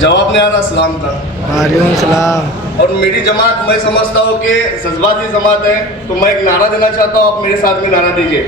जवाब नहीं आ रहा सलाम का। वालेकुम सलाम। और मेरी जमात मैं समझता हूँ कि जज्बाती जमात है, तो मैं एक नारा देना चाहता हूँ, आप मेरे साथ में नारा दीजिए।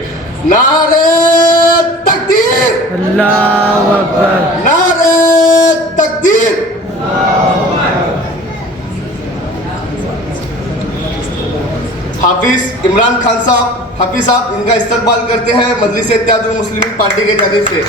नारे तकबीर, अल्लाहु अकबर। नारे तकबीर। हाफिज इमरान खान साहब, हाफिज साहब इनका इस्तकबाल करते हैं मजलिस इत्तेहादुल मुस्लिमीन पार्टी के जानिब से।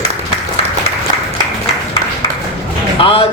आज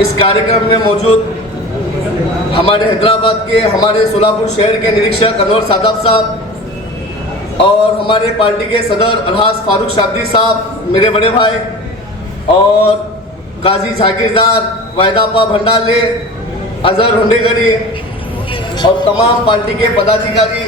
इस कार्यक्रम में मौजूद हमारे हैदराबाद के, हमारे सोलापुर शहर के निरीक्षक अनवर सादाब साहब और हमारे पार्टी के सदर अलहाज फारूक शाब्दी साहब, मेरे बड़े भाई, और गाजी जागीरदार, वायदापा भंडाले, अजहर हुंडेगरी और तमाम पार्टी के पदाधिकारी।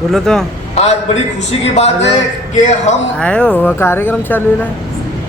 बोलो तो। आज बड़ी खुशी की बात है कि हम आए हो, कार्यक्रम चालू है,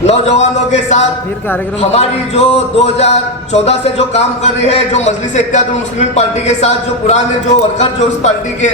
नौजवानों के साथ फिर कार्यक्रम हमारी जो 2014 से जो काम कर रही है, जो मजलिस इत्तेहादुल मुस्लिमीन पार्टी के साथ जो पुराने जो वर्कर जो इस पार्टी के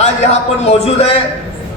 आज यहाँ पर मौजूद है,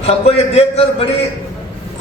हमको ये देखकर बड़ी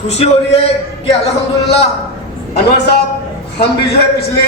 खुशी हो रही है कि अल्हम्दुलिल्लाह अनवर साहब, हम भी जो है पिछले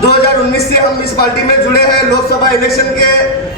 2019 से हम इस पार्टी में जुड़े हैं। लोकसभा इलेक्शन के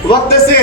वक्त से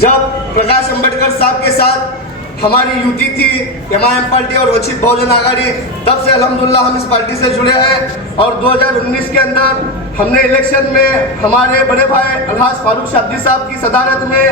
जब प्रकाश अंबेडकर साहब के साथ हमारी युति थी एमआईएम पार्टी और वंचित बहुजन आघाड़ी, तब से अल्हम्दुलिल्लाह हम इस पार्टी से जुड़े हैं। और 2019 के अंदर हमने इलेक्शन में हमारे बड़े भाई अलहाज फारूक शाब्दी साहब की सदारत में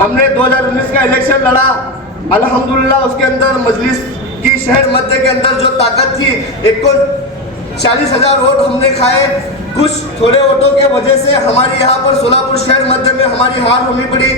हमने 2019 का इलेक्शन लड़ा। अल्हम्दुलिल्लाह उसके अंदर मजलिस की शहर मध्य के अंदर जो ताकत थी, 40,000 वोट हमने खाए। कुछ थोड़े वोटों के वजह से हमारी यहाँ पर सोलापुर शहर मध्य में हमारी हार होनी पड़ी।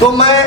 तो मैं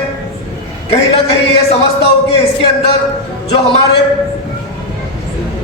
कहीं ना कहीं ये समझता हूँ कि इसके अंदर जो हमारे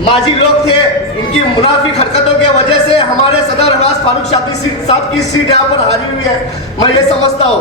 माजी लोग थे, इनकी मुनाफिक हरकतों के वजह से हमारे सदर अलहाज फारूक शाब्दी साहब की सीट यहाँ पर हारी हुई है, मैं ये समझता हूँ।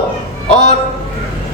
और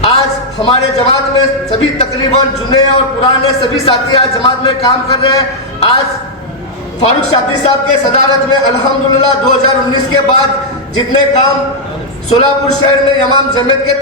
आज हमारे जमात में सभी तकरीबन जुने और पुराने सभी साथी आज जमात में काम कर रहे हैं। आज फारूक शाब्दी साहब के सदारत में अल्हम्दुलिल्लाह 2019 के बाद जितने काम सोलापुर शहर में इमाम जमीयत के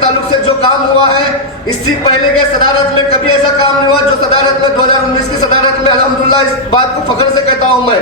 ताल्लुक से जो काम हुआ है, इससे पहले के सदारत में कभी ऐसा काम नहीं हुआ जो सदारत में 2019 की सदारत में। अल्हम्दुलिल्लाह इस बात को फख्र से कहता हूँ मैं।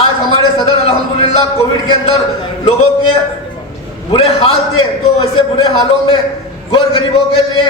आज हमारे सदर अल्हम्दुलिल्लाह कोविड के अंदर लोगों के बुरे हाल थे, तो वैसे बुरे हालों में गौर गरीबों के लिए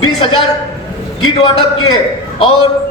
20,000 किट वाटअप किए। और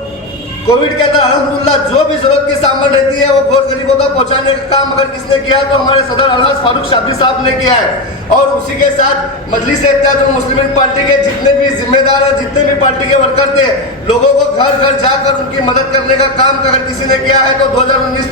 कोविड के अंदर अल्हम्दुलिल्लाह जो भी जरूरत की सामान रहती है वो गौर गरीबों तक पहुंचाने का काम अगर किसने किया है तो हमारे सदर अलहाज फारूक शाब्दी साहब ने किया है। और उसी के साथ मजलिस इत्तेहादुल मुस्लिमीन पार्टी के जितने भी जिम्मेदार हैं, जितने भी पार्टी के वर्कर थे, लोगों को घर घर जाकर उनकी मदद करने का काम अगर किसी ने किया है तो 2019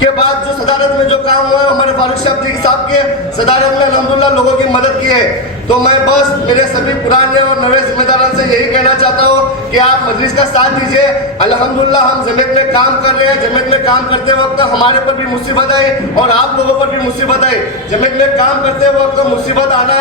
के बाद जो सदारत में जो काम हुआ है हमारे फारूक शाब्दी साहब के सदारत में अल्हम्दुलिल्लाह लोगों की मदद की है। तो मैं बस मेरे सभी पुराने और नए जिम्मेदारों से यही कहना चाहता हूँ कि आप मजलिस का साथ दीजिए। अल्हम्दुलिल्लाह हम जमीयत में काम कर रहे हैं, जमीयत में काम करते वक्त हमारे पर भी मुसीबत आई और आप लोगों पर भी मुसीबत आई। जमीयत में काम करते वक्त मुसीबत आना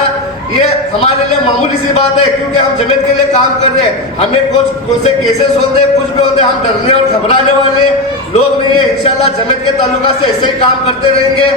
ये हमारे लिए मामूली सी बात है, क्योंकि हम जमीयत के लिए काम कर रहे हैं। हमें कुछ से केसेस होते हैं, कुछ भी होते हैं, हम डरने और घबराने वाले लोग नहीं है। इंशाल्लाह जमीयत के ताल्लुका से ऐसे ही काम करते रहेंगे।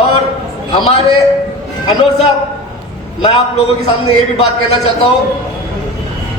और हमारे अनवर साहब, मैं आप लोगों के सामने ये भी बात कहना चाहता हूँ,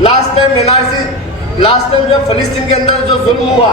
लास्ट टाइम जब फिलिस्तीन के अंदर जो जुल्म हुआ,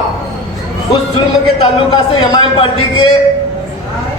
उस जुल्म के ताल्लुका से एमआईएम पार्टी के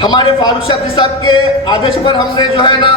हमारे फारूक शाब्दी साहब के आदेश पर हमने जो है ना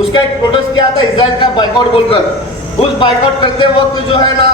उसका एक प्रोटेस्ट किया था, इजराइल का बाइकआउट बोलकर। उस बाइकआउट करते वक्त जो है ना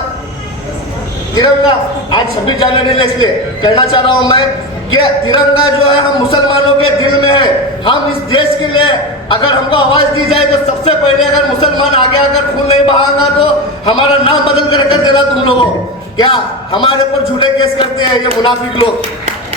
तिरंगा, आज 26 जनवरी है, इसलिए कहना चाह रहा हूँ मैं कि तिरंगा जो है हम मुसलमानों के दिल में है। हम इस देश के लिए अगर हमको आवाज दी जाए तो सबसे पहले अगर मुसलमान आगे आकर खून नहीं बहाएगा तो हमारा नाम बदल कर रख देना तुम लोगों। क्या हमारे ऊपर झूठे केस करते हैं ये मुनाफिक लोग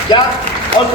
क्या? और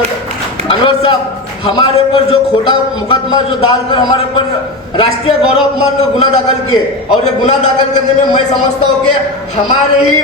अनवर साहब, हमारे ऊपर जो खोटा मुकदमा जो डालकर हमारे ऊपर राष्ट्रीय गौरव अपमान का गुना दाखिल किए, और ये गुना दाखिल करने में मैं समझता हूँ कि हमारे ही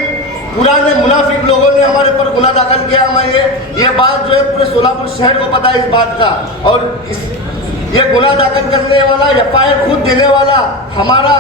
पुराने मुनाफिक लोगों ने हमारे ऊपर गुना दाखिल किया। मैं ये बात जो है पूरे सोलापुर शहर को पता है इस बात का। और ये गुना दाखिल करने वाला, एफआईआर खुद देने वाला हमारा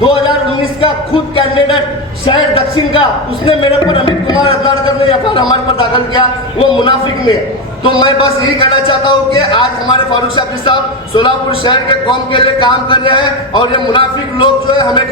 2019 का खुद कैंडिडेट शहर दक्षिण का, उसने मेरे पर अमित कुमार अदनाडकर ने एफआईआर हमारे पर दाखिल किया, वो मुनाफिक ने। तो मैं बस यही कहना चाहता हूँ कि आज हमारे फारूक शाब्दी साहब सोलापुर शहर के कौम के लिए काम कर रहे हैं, और ये मुनाफिक लोग जो है हमें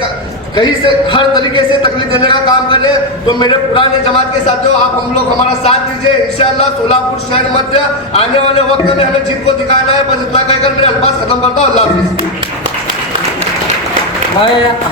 कहीं से हर तरीके से तकलीफ देने का काम कर रहे हैं। तो मेरे पुराने जमात के साथियों, आप हम लोग हमारा साथ दीजिए। इंशाअल्लाह सोलापुर शहर मध्य आने वाले वक्त में हमें जीत को दिखाना है। बस इतना कहकर मेरे अल्फाज खत्म करता हूँ। अल्लाह हाफिज।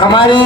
हमारे